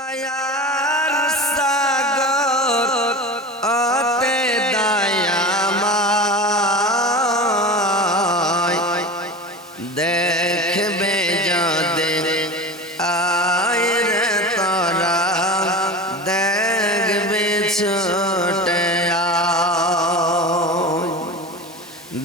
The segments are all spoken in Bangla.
দয়ার সাগর অতে দয়াময় দেখবে যদি আয় রে তোরা দেখবে ছোটে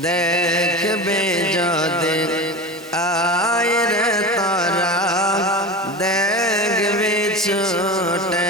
দেখবে যদি আয় রে তোরা দেখবে ছোটে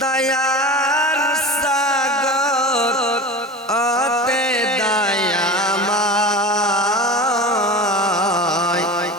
দয়ার সাগর অতে দয়াময়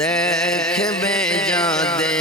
দেখবে যদি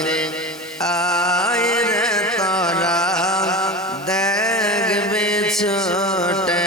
আয় রে তোরা দেখবে ছোটে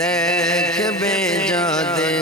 দেখবে যদি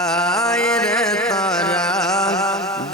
আয় রে তোরা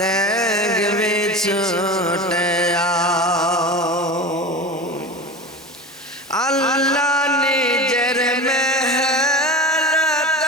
দেখবে ছোটে আল্লাহ নিজের মেহেরত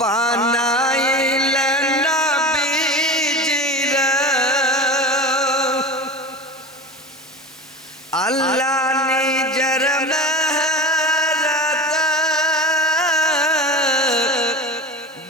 বানাইলেন নবীজিরে আল্লাহ নিজের মেহেরত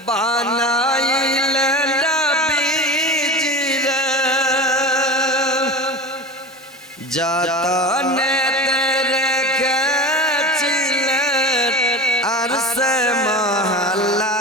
বানাইলেন নবীজিরে যতনে রেখেছিলেন আরশে মহল্লায়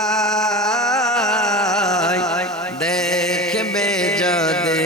দেখবে যদি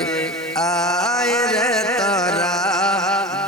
আয় রে তোরা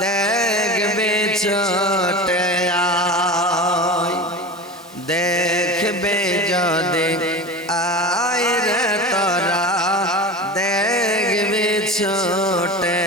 দেখবে ছোটে দেখবে যদি আয় রে তোরা দেখবে ছোটে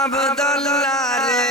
আব্দুল্লাহ রে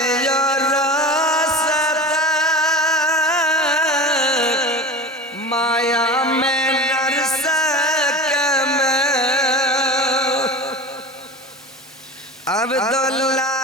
माया में नरसक में अब्दुल्लाह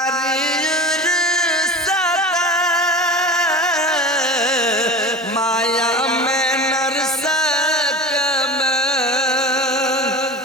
माया में नरसक में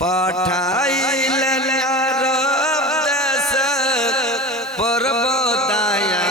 पठाइलन अरब देश पर्वताया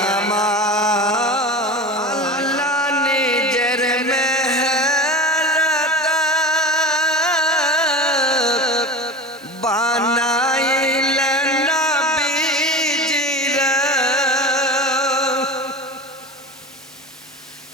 বানাইলেন নবীজিরে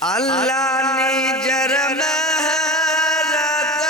আল্লাহ নিজের মেহেরত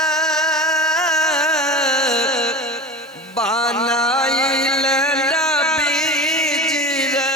বানাইলেন নবীজিরে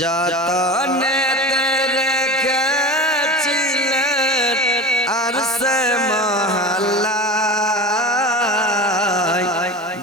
যতনে রেখেছিলেন আরশে মহল্লায়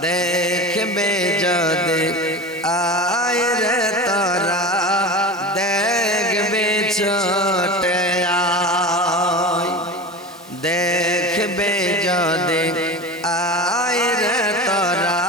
দেখবে যদি আয় রে তোরা দেখবে ছোটে দেখবে যদি আয় রে তোরা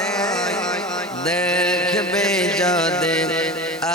দেখবে যদি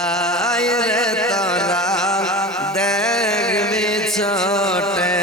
আয় রে তোরা দেখবে ছোটে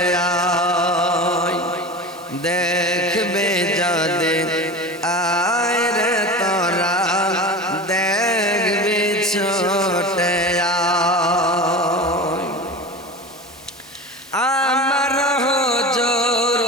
দেখবে যদি আয় রে তোরা দেখবে ছোটে আমার হুজুর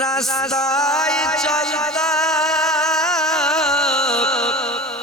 রাস্তায় চলতা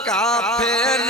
কাফের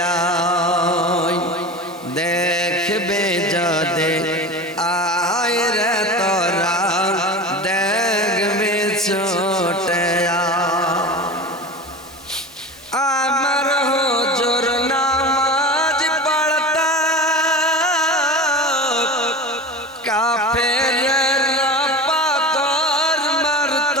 কাফেররা পাথর মারত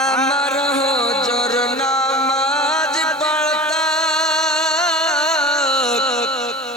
আমার হুজুর নামাজ পড়ত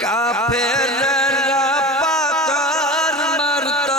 কাফেররা পাথর মারত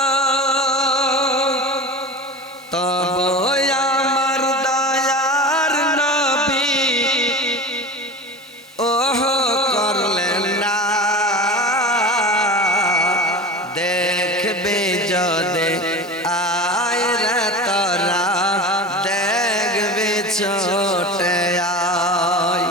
তবু আমার দয়ার নবী ওহ করলেন না দেখবে যদি আয় রে তোরা দেখবে ছোটে আয়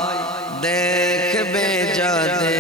দেখবে যদি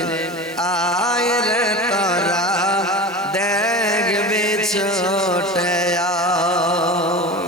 আয় রে তোরা দেখবে ছোটে আয়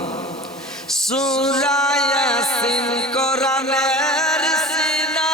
সূরা ইয়াসিন কোরআনের সিনা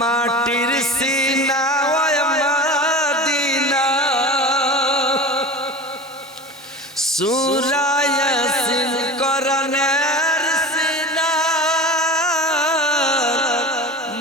মাটির সিনা ওই মদিনা সূরা ইয়াসিন কোরআনের সিনা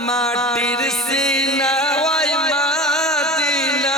মাটির সিনা ওই মদিনা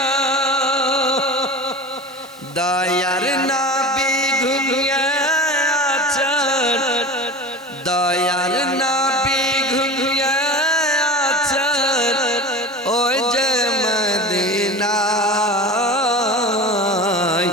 দয়ার নবী ঘুমিয়ে আছেন দয়ার নবী ঘুমিয়ে আছেন ওই যে মদিনায়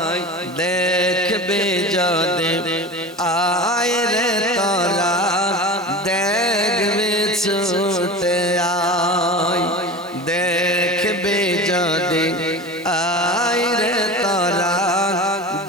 দেখবে যদি আয় রে তোরা দেখবে ছুটে আয় দেখবে যদি আয় রে তোরা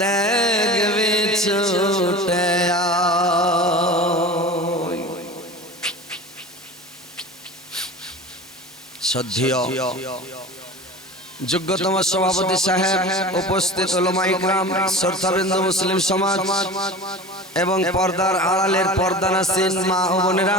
দেখবে ছুটে আয় শ্রদ্ধেয় যোগ্যতম সভাপতি সাহেব উপস্থিত উলামা ইকরাম শ্রোতাবৃন্দ মুসলিম সমাজ এবং পর্দার আড়ালের পর্দানাসীন মা ও বোনেরা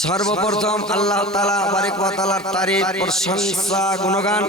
সর্বপ্রথম আল্লাহ তাআলা বারিক ওয়া তাআলার তারিফ প্রশংসা গুণগান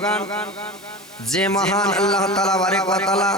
যে মহান আল্লাহ তাআলা বারিক ওয়া তাআলা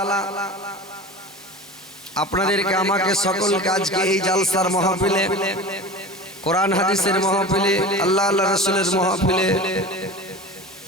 আপনাদেরকে আমাকে সকলকে আজকে এই জালসার মাহফিলে কোরআন হাদিসের মাহফিলে আল্লাহ রাসূলের মাহফিলে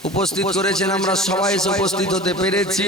উপস্থিত করেছেন আমরা সবাই উপস্থিত হতে পেরেছি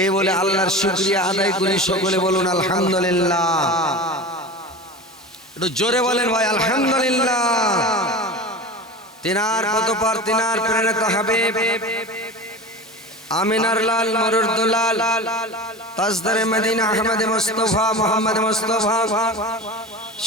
এই বলে আল্লাহর শুকরিয়া আদায় করি সকলে বলুন আলহামদুলিল্লাহ একটু জোরে বলেন ভাই আলহামদুলিল্লাহ তিনার পতপার তিনার প্রেরিত হাবিব আমিনার লাল মরুরদুলাল তাজদারে মদিনা আহমদ মুস্তাফা মুহাম্মদ মুস্তাফা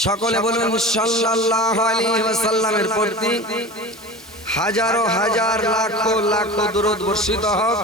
সকলে বলুন সাল্লাল্লাহু আলাইহি ওয়াসাল্লামের প্রতি হাজারো হাজার লাখো লাখো দুরূদ বর্ষিত হোক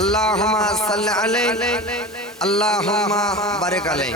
আল্লাহুম্মা সাল্লি আলাইহি আল্লাহুম্মা বারিক আলাইহি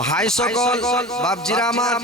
ভাই সকল বাপজিরা আমার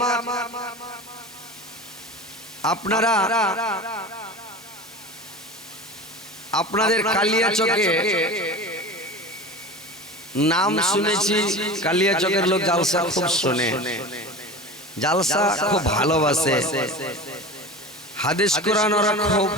আপনারা আপনাদের কালিয়াচকে নাম শুনেছি কালিয়াচকের লোক জালসা খুব শুনে জালসা খুব ভালোবাসে হাদিস কোরআন ওরা খুব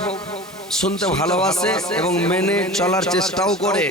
শুনতে ভালোবাসে এবং মেনে চলার চেষ্টাও করে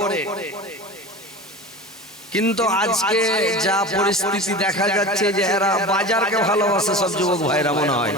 কিন্তু আজকে যা পরিস্থিতি দেখা যাচ্ছে যে এরা বাজারকে ভালোবাসে সব যুবক ভাইরা মনে হয়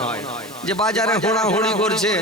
যে বাজারে হুড়াহুড়ি করছে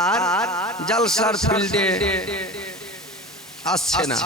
আর জালসার ফিল্ডে আসছে না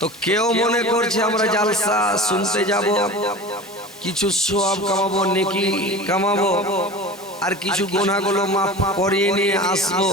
তো কেউ মনে করছে আমরা জালসা শুনতে যাব কিছু সওয়াব কামাবো নেকি কামাবো আর কিছু গুনাহগুলো মাফ করিয়ে নিয়ে আসবো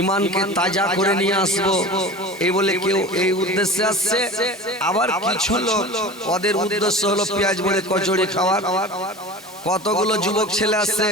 ইমানকে তাজা করে নিয়ে আসবো এই বলে কেউ এই উদ্দেশ্যে আসছে আবার কিছু লোক ওদের উদ্দেশ্য হলো পেঁয়াজ বলে কচুরি খাওয়ার কতগুলো যুবক ছেলে আসছে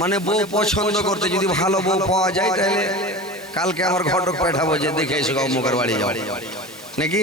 মানে বউ পছন্দ করতে যদি ভালো বউ পাওয়া যায় তাহলে কালকে আমার ঘটক পাঠাবো যে দেখে এসো মুখের বাড়ি যাও নাকি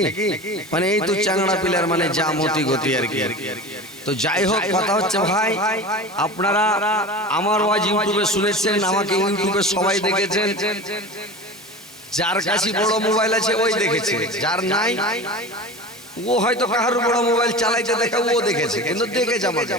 মানে এই তো চাংড়া পিলার মানে যা মতি গতি আর কি তো যাই হোক কথা হচ্ছে ভাই আপনারা আমার ওয়াজ ইউটিউবে শুনেছেন আমাকে ইউটিউবে সবাই দেখেছেন যার কাছে বড় মোবাইল আছে ওই দেখেছে যার নাই ও হয়তো কাহার বড় মোবাইল চালাইতে দেখে ও দেখেছে কিন্তু দেখেছে আমাকে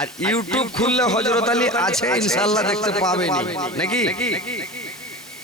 আর ইউটিউব খুললে হযরত আলী আছে ইনশাআল্লাহ দেখতে পাবেনি নাকি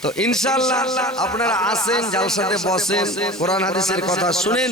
তো তো ইনশাআল্লাহ আপনারা আসেন, জালসাতে বসেন, কোরআন হাদিসের কথা শুনেন,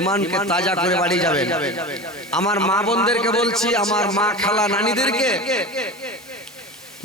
ঈমানকে তাজা করে বাড়ি যাবেন। আমার মা বোনদেরকে বলছি, আমার মা খালা নানিদেরকে,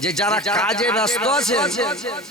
যে যারা কাজে ব্যস্ত আছেন,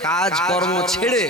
কাজ কর্ম ছেড়ে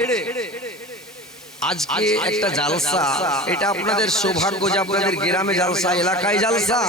আজকে একটা জালসা, এটা আপনাদের সৌভাগ্য যে আপনাদের গ্রামে জালসা, এলাকায় জালসা,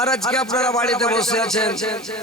আর আজকে আপনারা বাড়িতে বসে আছেন,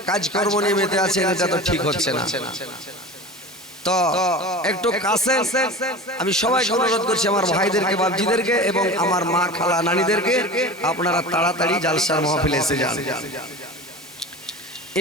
কাজকর্ম নিয়ে মেতে আছেন, এটা তো ঠিক হচ্ছে না। তো একটু কাছে আমি সবাইকে অনুরোধ করছি, আমার ভাইদেরকে, বাবজিদেরকে এবং আমার মা খালা নানিদেরকে, আপনারা তাড়াতাড়ি জালসার মাহফিলে এসে যান।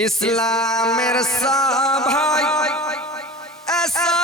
ইসলামের সভায় এসা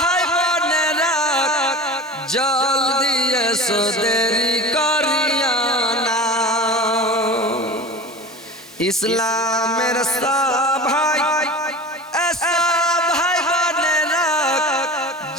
ভাই বোনেরা, জলদি এসো, দেরি করিও না। ইসলামের সভায় এসা ভাই বোনেরা,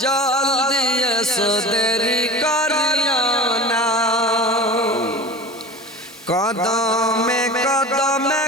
জলদি এসো, দেরি করিও না। কদমে কদমে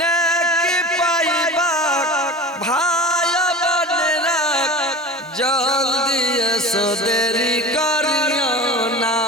নেকি পাইবা ভাই বোনেরা, জলদি এসো, দেরি করিও না।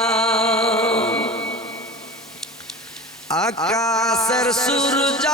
আকাশের সূর্য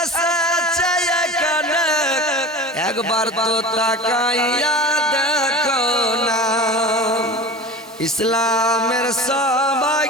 এসেছে এখানে, একবার তো তাকাইয়া দেখো না। ইসলামের সবাই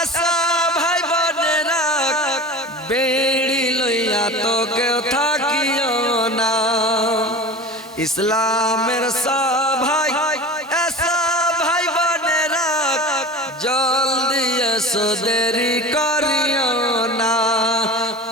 এসা ভাই বোনেরা, বেড়ি লইয়া তো কেউ থাকিও না। ইসলামের সবাই এসা ভাই বোনেরা, জলদি এসো, দেরি করিও না।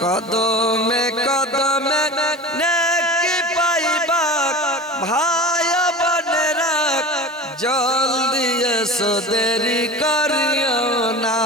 কদমে কদমে নেকি পাইবা ভাই বোনেরা, জলদি এসো, দেরি করিও না।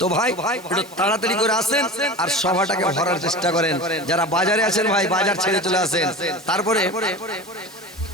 তো ভাই একটু তাড়াতাড়ি করে আসেন আর সভাটাকে ভরার চেষ্টা করেন। যারা বাজারে আছেন ভাই, বাজার ছেড়ে চলে আসেন। তারপরে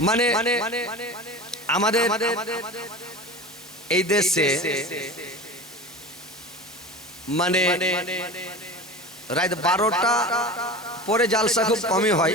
মানে আমাদের এই দেশে মানে রাত 12টা পরে জালসা খুব কমই হয়,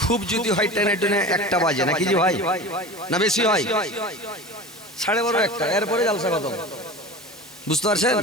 খুব যদি হয় টেনে টেনে 1টা বাজে, নাকি জি ভাই? না বেশি হয় 12:30 1টা, এরপরে জালসা খতম, বুঝতে পারছেন?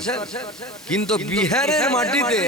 কিন্তু বিহারের মাটিতে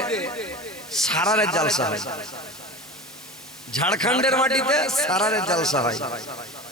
সারা রাত জালসা হয়, ঝাড়খণ্ডের মাটিতে সারা রাত জালসা হয়,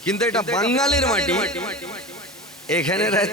কিন্তু এটা বাঙালির মাটি, এখানে রাত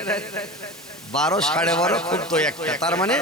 12 12:30 খুব তো 1টা। তার মানে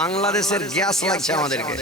বাংলাদেশের গ্যাস লাগছে আমাদেরকে।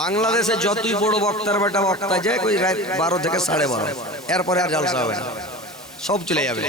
বাংলাদেশে যতই বড় বক্তার বেটা বক্তা যায়, ওই রাত 12 থেকে 12:30, এরপরে আর জালসা হবে না, সব চলে যাবে।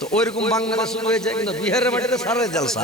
তো ওইরকম বাংলাদেশ শুরু হয়েছে, কিন্তু বিহারের মাটিতে সারা রাত জালসা।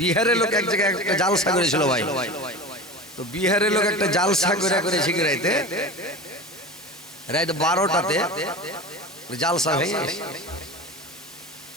বিহারের লোক এক জায়গায় একটা জালসা করেছিল ভাই, তো বিহারের লোক একটা জালসা করে শিখরাইতে রাত 12টাতে জালসা ভেঙে,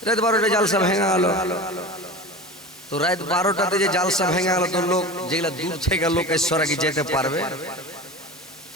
রাত 12টায় জালসা ভেঙে গেল। তো রাত 12টাতে যে জালসা ভেঙে গেল, তো লোক যেগুলা দূর থেকে লোক এসরাকি যেতে পারবে,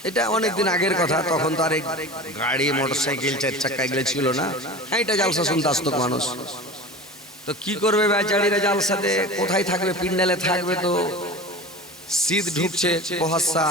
এটা অনেকদিন আগের কথা, তখন তো আর গাড়ি মোটরসাইকেল 4 চাকা এগুলো ছিল না, এটা জালসা শুনতে আসতো মানুষ। তো কি করবে বেচারিরা জালসাতে, কোথায় থাকবে? পিন্ডালে থাকবে, তো শীত ঢুকছে, কুয়াশা,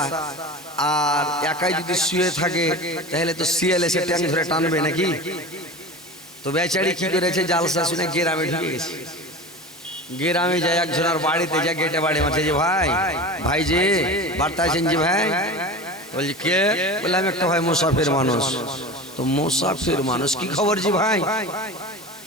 আর একাই যদি শুয়ে থাকে তাহলে তো শিয়াল এসে ট্যাং ধরে টানবে নাকি। তো বেচারি কি করেছে, জালসা শুনে গ্রামে ঢুকে গেছে। গ্রামে যায় একজনের বাড়িতে, যা গেটে বাড়ি মারছে, যে ভাই যে বার্তা আছেন যে ভাই? বলছি কে? বলে আমি একটা ভাই মুসাফির মানুষ। তো মুসাফির মানুষ, কি খবর জি ভাই?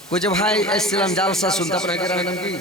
কইছে ভাই এসেছিলাম জালসা শুনতে। আপনার গ্রামের নাম কি?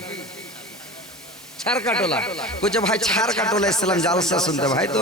ছারকাটোলা। কইছে ভাই ছারকাটোলা এসেছিলাম জালসা শুনতে। ভাই তো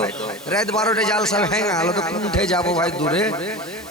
রাত 12টায় জালসা ভেঙে গেল, তো উঠে যাবো ভাই দূরে,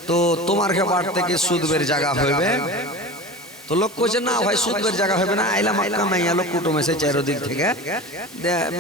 তো তোমার বাড়ি থেকে সুদবের জায়গা হইবে। তো লোক কইছে না ভাই সুদবের জায়গা হবে না, আইলাম একটা মেয়ে লোক কুটুম এসে চারদিক থেকে,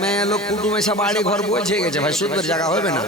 মেয়ে লোক কুটুম এসে বাড়ি ঘর বসে গেছে, ভাই সুদবের জায়গা হবে না।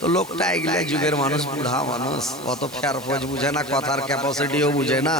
তো লোকটা এগুলা যুগের মানুষ, বুড়া মানুষ, অত ফেয়ার ফোজ বুঝে না, কথার ক্যাপাসিটিও বুঝে না,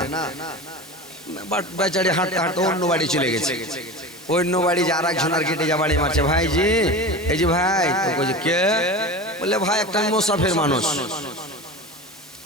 বাট বেচারি হাঁটতে হাঁটতে অন্য বাড়ি চলে গেছে। অন্য বাড়ি যে আর একজনের গেটে যা বাড়ি মারছে, ভাই জি এই যে ভাই। তো কইছে কে? বলে ভাই একটা মুসাফির মানুষ।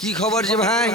কি খবর যে ভাই?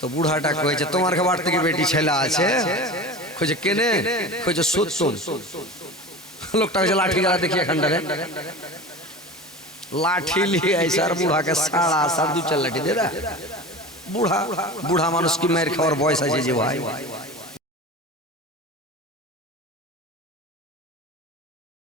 তো বুড়াটা কইছে তোমার বাড়ি থেকে বেটি ছেলে আছে। কইছে কেনে? কইছে সত্য। লোকটা কইছে লাঠি গালা দেখি এখানটারে। लाठी लिए ऐसा बूढ़ा के साड़ा सार दू चार लाठी दे रहा बूढ़ा बूढ़ा मानुष की मार खाওয়ার বয়স আছে যে ভাই